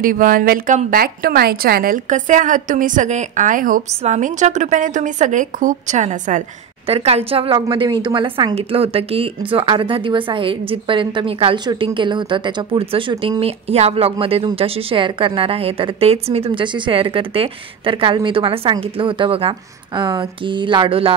Everyone, welcome back to my channel. कसे आहात तुम्ही सगळे? आय होप स्वामींच्या कृपेने तुम्ही सगळे खूप छान असाल। तर कालच्या व्लॉगमध्ये मी तुम्हाला सांगितलं होतं की जो अर्धा दिवस आहे जिथपर्यंत मी काल शूटिंग केलं होतं त्याच्या पुढचं शूटिंग मी या व्लॉगमध्ये तुमच्याशी शेअर करणार आहे। तर तेच मी तुमच्याशी शेअर करते। तर काल मी तुम्हाला सांगितलं होतं बघा की लाडूला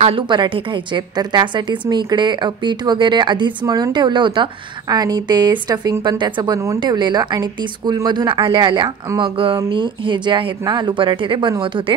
आलू पराठे खायचे, तर त्यासाठीच मी इकडे पीठ वगैरे आधीच मळून ठेवलं होतं आणि ते स्टफिंग पण त्याचं बनवून ठेवलेलं। आणि ती स्कूलमधून आल्या आल्या मग मी हे जे आहेत ना आलू पराठे ते बनवत होते,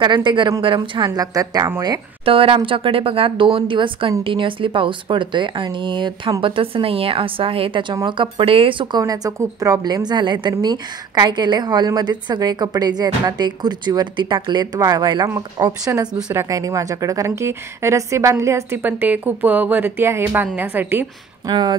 कारण ते गरम गरम छान लागतात त्यामुळे। तर आमच्याकडे बघा 2 दिवस कंटिन्युअसली पाऊस पडतोय आणि थांबतच नाहीये असं आहे, त्याच्यामुळे कपडे सुकवण्याचा खूप प्रॉब्लेम झालाय। तर मी काय केलंय, हॉलमध्येच सगळे कपडे जे आहेत ना ते खुर्चीवरती टाकलेत वाळवायला। मग ऑप्शनच दुसरा काही नाही माझ्याकडे, कारण की रस्सी बांधली असती पण ते खूप वरती आहे बांधण्यासाठी,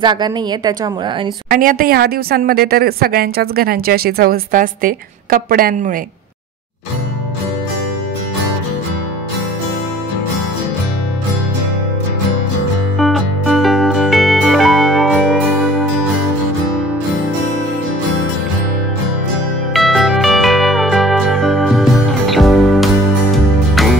जागा नाहीये त्याच्यामुळे। आणि आता ह्या दिवसांमध्ये तर सगळ्यांच्याच घरांची अशीच अवस्था असते कपड्यांमुळे।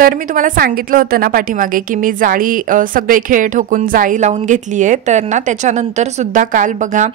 तर मी तुम्हाला सांगितलं होतं ना पाठीमागे की मी जाळी सगळे खेळ ठोकून जाळी लावून घेतली आहे। तर ना त्याच्यानंतर सुद्धा काल बघा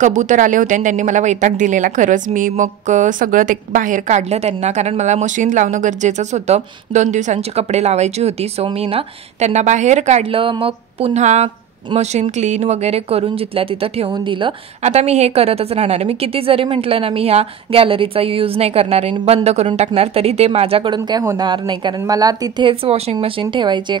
कबूतर आले होते आणि त्यांनी मला वैताग दिलेला खरंच। मी मग सगळं ते बाहेर काढलं त्यांना, कारण मला मशीन लावणं गरजेचंच होतं, 2 दिवसांची कपडे लावायची होती। सो मी ना त्यांना बाहेर काढलं, मग पुन्हा मशीन क्लीन वगैरे करून जिथल्या तिथं ठेवून दिलं। आता मी हे करतच राहणार आहे। मी किती जरी म्हटलं ना मी ह्या गॅलरीचा यूज नाही करणार आणि बंद करून टाकणार, तरी ते माझ्याकडून काय होणार नाही, कारण मला तिथेच वॉशिंग मशीन ठेवायची आहे।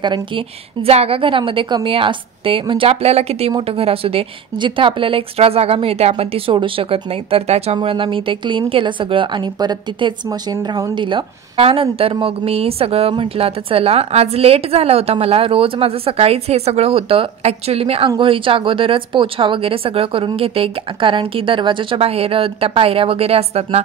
कारण की जागा घरामध्ये कमी असते, म्हणजे आपल्याला किती मोठं घर असू दे, जिथं आपल्याला एक्स्ट्रा जागा मिळते आपण ती सोडू शकत नाही। तर त्याच्यामुळे ना मी ते क्लीन केलं सगळं आणि परत तिथेच मशीन राहून दिलं। त्यानंतर मग मी सगळं म्हटलं आता चला, आज लेट झाला होता मला, रोज माझं सकाळीच हे सगळं होतं। ॲक्च्युली मी आंघोळीच्या अगोदरच पोछा वगैरे सगळं करून घेते, कारण की दरवाजाच्या बाहेर त्या पायऱ्या वगैरे असतात ना,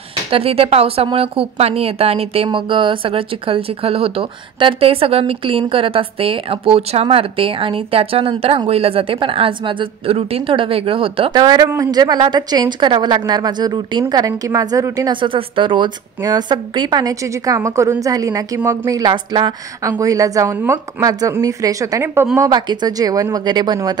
तर तिथे पावसामुळे खूप पाणी येतं आणि ते मग सगळं चिखल चिखल होतो। तर ते सगळं मी क्लीन करत असते, पोछा मारते आणि त्याच्यानंतर आंघोळीला जाते। पण आज माझं रुटीन थोडं वेगळं होतं, तर म्हणजे मला आता चेंज करावं लागणार माझं रुटीन, कारण की माझं रुटीन असंच असतं, रोज सगळी पाण्याची जी कामं करून झाली ना की मग मी लास्टला आंघोळीला जाऊन मग मी फ्रेश होते आणि मग बाकीचं जेवण वगैरे बनवत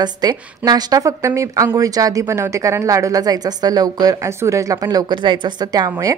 असते। नाश्ता फक्त मी आंघोळीच्या आधी बनवते, कारण लाडूला जायचं असतं लवकर, सूरजला पण लवकर जायचं असतं त्यामुळे।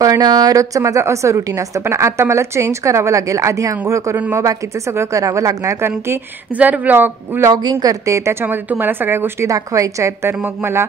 पण रोजचं माझं असं रुटीन असतं, पण आता मला चेंज करावं लागेल, आधी आंघोळ करून मग बाकीचं सगळं करावं लागणार। कारण की जर व्लॉगिंग करते त्याच्यामध्ये तुम्हाला सगळ्या गोष्टी दाखवायच्या आहेत, तर मग मला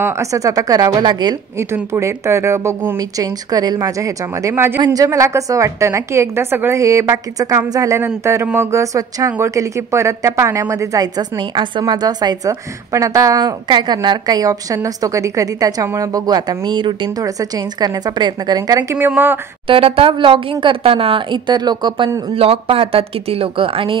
असंच आता करावं लागेल इथून पुढे। तर बघू, मी चेंज करेल माझ्या ह्याच्यामध्ये। म्हणजे मला कसं वाटतं ना की एकदा सगळं हे बाकीचं काम झाल्यानंतर मग स्वच्छ आंघोळ केली की परत त्या पाण्यामध्ये जायचंच नाही, असं माझं असायचं। पण आता काय करणार, काही ऑप्शन नसतो कधी कधी, त्याच्यामुळे बघू आता मी रुटीन थोडंसं चेंज करण्याचा प्रयत्न करेन। कारण की मी मग तर आता व्लॉगिंग करताना इतर लोक पण व्लॉग पाहतात किती लोक, आणि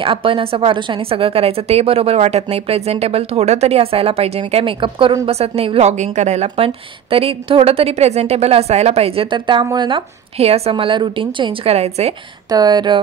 आपण असं पारुशाने सगळं करायचं ते बरोबर वाटत नाही। प्रेझेंटेबल थोडं तरी असायला पाहिजे। मी काय मेकअप करून बसत नाही व्लॉगिंग करायला, पण तरी थोडं तरी प्रेझेंटेबल असायला पाहिजे। तर त्यामुळे ना हे असं मला रुटीन चेंज करायचंय। तर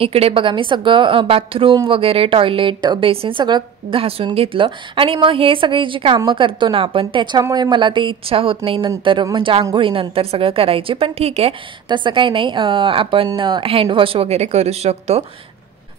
इकडे बघा मी सगळं बाथरूम वगैरे, टॉयलेट, बेसिन सगळं घासून घेतलं आणि मग हे सगळी जी कामं करतो ना आपण, त्याच्यामुळे मला ते इच्छा होत नाही नंतर, म्हणजे आंघोळीनंतर सगळं करायची। पण ठीक आहे, तसं काही नाही, आपण हँडवॉश वगैरे करू शकतो।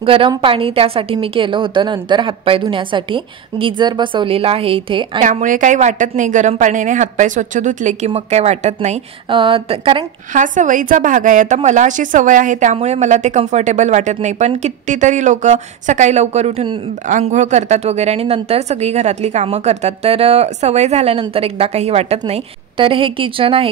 गरम पाणी त्यासाठी मी केलं होतं नंतर हातपाय धुण्यासाठी, गिजर बसवलेला आहे इथे, त्यामुळे काही वाटत नाही, गरम पाण्याने हातपाय स्वच्छ धुतले की मग काही वाटत नाही, कारण हा सवयीचा भाग आहे। आता मला अशी सवय आहे त्यामुळे मला ते कम्फर्टेबल वाटत नाही, पण कितीतरी लोक सकाळी लवकर उठून आंघोळ करतात वगैरे आणि नंतर सगळी घरातली कामं करतात, तर सवय झाल्यानंतर एकदा काही वाटत नाही। तर हे किचन आहे,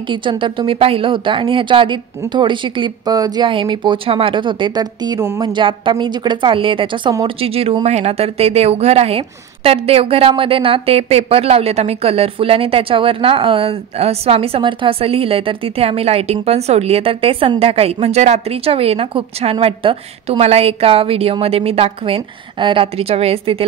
किचन तर तुम्ही पाहिलं होतं, आणि ह्याच्या आधी थोडीशी क्लिप जी आहे मी पोछा मारत होते, तर ती रूम म्हणजे आता मी जिकडे चालले आहे त्याच्या समोरची जी रूम आहे ना, तर ते देवघर आहे। तर देवघरामध्ये ना ते पेपर लावलेत आम्ही कलरफुल, आणि त्याच्यावर ना स्वामी समर्थ असं लिहिलंय, तर तिथे आम्ही लाइटिंग पण सोडली आहे। तर ते संध्याकाळी म्हणजे रात्रीच्या वेळी ना खूप छान वाटतं, तुम्हाला एका व्हिडिओमध्ये मी दाखवेन रात्रीच्या वेळेस तिथे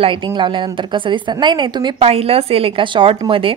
लाइटिंग लावल्यानंतर कसं दिसतं। नाही तुम्ही पाहिलं असेल एका शॉर्टमध्ये,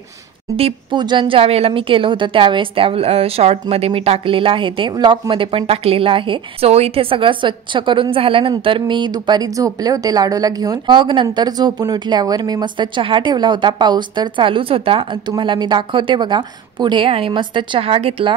दीपपूजन ज्या वेळेला मी केलं होतं त्यावेळेस त्या शॉर्टमध्ये मी टाकलेलं आहे, ते व्लॉगमध्ये पण टाकलेलं आहे. सो इथे सगळं स्वच्छ करून झाल्यानंतर मी दुपारी झोपले होते लाडोला घेऊन. मग नंतर झोपून उठल्यावर मी मस्त चहा ठेवला होता. पाऊस तर चालूच होता, तुम्हाला मी दाखवते बघा पुढे. आणि मस्त चहा घेतला,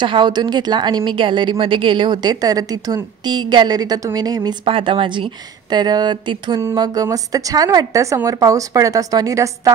चहा ओतून घेतला आणि मी गॅलरीमध्ये गेले होते. तर तिथून ती गॅलरी तर तुम्ही नेहमीच पाहता माझी, तर तिथून मग मस्त छान वाटतं. समोर पाऊस पडत असतो आणि रस्ता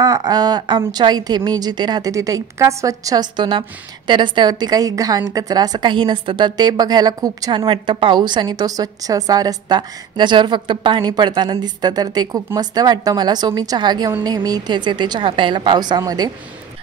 आमच्या इथे मी जिथे राहते तिथे इतका स्वच्छ असतो ना, त्या रस्त्यावरती काही घाण कचरा असं काही नसतं. तर ते बघायला खूप छान वाटतं, पाऊस आणि तो स्वच्छ असा रस्ता ज्याच्यावर फक्त पाणी पडताना दिसतं. तर ते खूप मस्त वाटतं मला. सो मी चहा घेऊन नेहमी इथेच येते चहा प्यायला पावसामध्ये.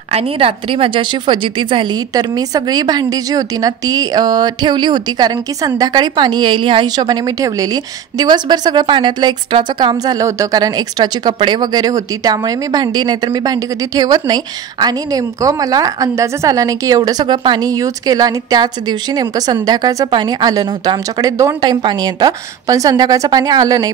आणि रात्री माझी अशी फजिती झाली, तर मी सगळी भांडी जी होती ना ती ठेवली होती, कारण की संध्याकाळी पाणी येईल ह्या हिशोबाने मी ठेवलेली. दिवसभर सगळं पाण्यातलं एक्स्ट्राचं काम झालं होतं, कारण एक्स्ट्राची कपडे वगैरे होती, त्यामुळे मी भांडी नाही तर मी भांडी कधी ठेवत नाही. आणि नेमकं मला अंदाजच आला नाही की एवढं सगळं पाणी यूज केलं आणि त्याच दिवशी नेमकं संध्याकाळचं पाणी आलं नव्हतं. आमच्याकडे 2 टाईम पाणी येतं, पण संध्याकाळचं पाणी आलं नाही.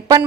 पण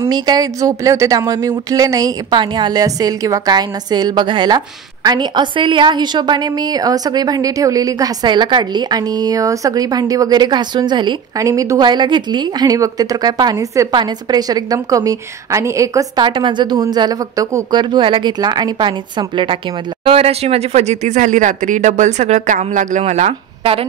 मी काय झोपले होते त्यामुळे मी उठले नाही पाणी आले असेल किंवा काय नसेल बघायला. आणि असेल या हिशोबाने मी सगळी भांडी ठेवलेली घासायला काढली आणि सगळी भांडी वगैरे घासून झाली आणि मी धुवायला घेतली आणि बघते तर काय पाण्याचं प्रेशर एकदम कमी आणि एकच ताट माझं धुवून झालं. फक्त कुकर धुवायला घेतला आणि पाणीच संपलं टाकीमधलं. तर अशी माझी फजिती झाली रात्री. डबल सगळं काम लागलं मला, कारण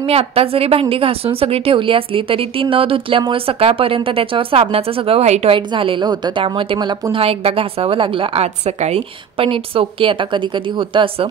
मी आत्ता जरी भांडी घासून सगळी ठेवली असली तरी ती न धुतल्यामुळे सकाळपर्यंत त्याच्यावर साबणाचं सगळं व्हाईट झालेलं होतं. त्यामुळे ते मला पुन्हा एकदा घासावं लागलं आज सकाळी. पण इट्स ओके, आता कधी कधी होतं असं.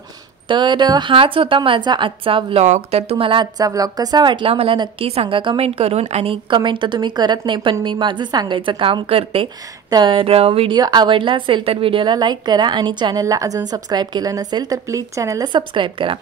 तर हाच होता माझा आजचा व्लॉग. तर तुम्हाला आजचा व्लॉग कसा वाटला मला नक्की सांगा कमेंट करून. आणि कमेंट तर तुम्ही करत नाही, पण मी माझं सांगायचं काम करते. तर व्हिडिओ आवडला असेल तर व्हिडिओला लाईक करा आणि चॅनलला अजून सबस्क्राईब केलं नसेल तर प्लीज चॅनलला सबस्क्राईब करा.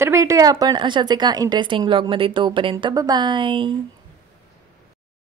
तर भेटूया आपण अशाच एका इंटरेस्टिंग व्लॉगमध्ये. तोपर्यंत बाय.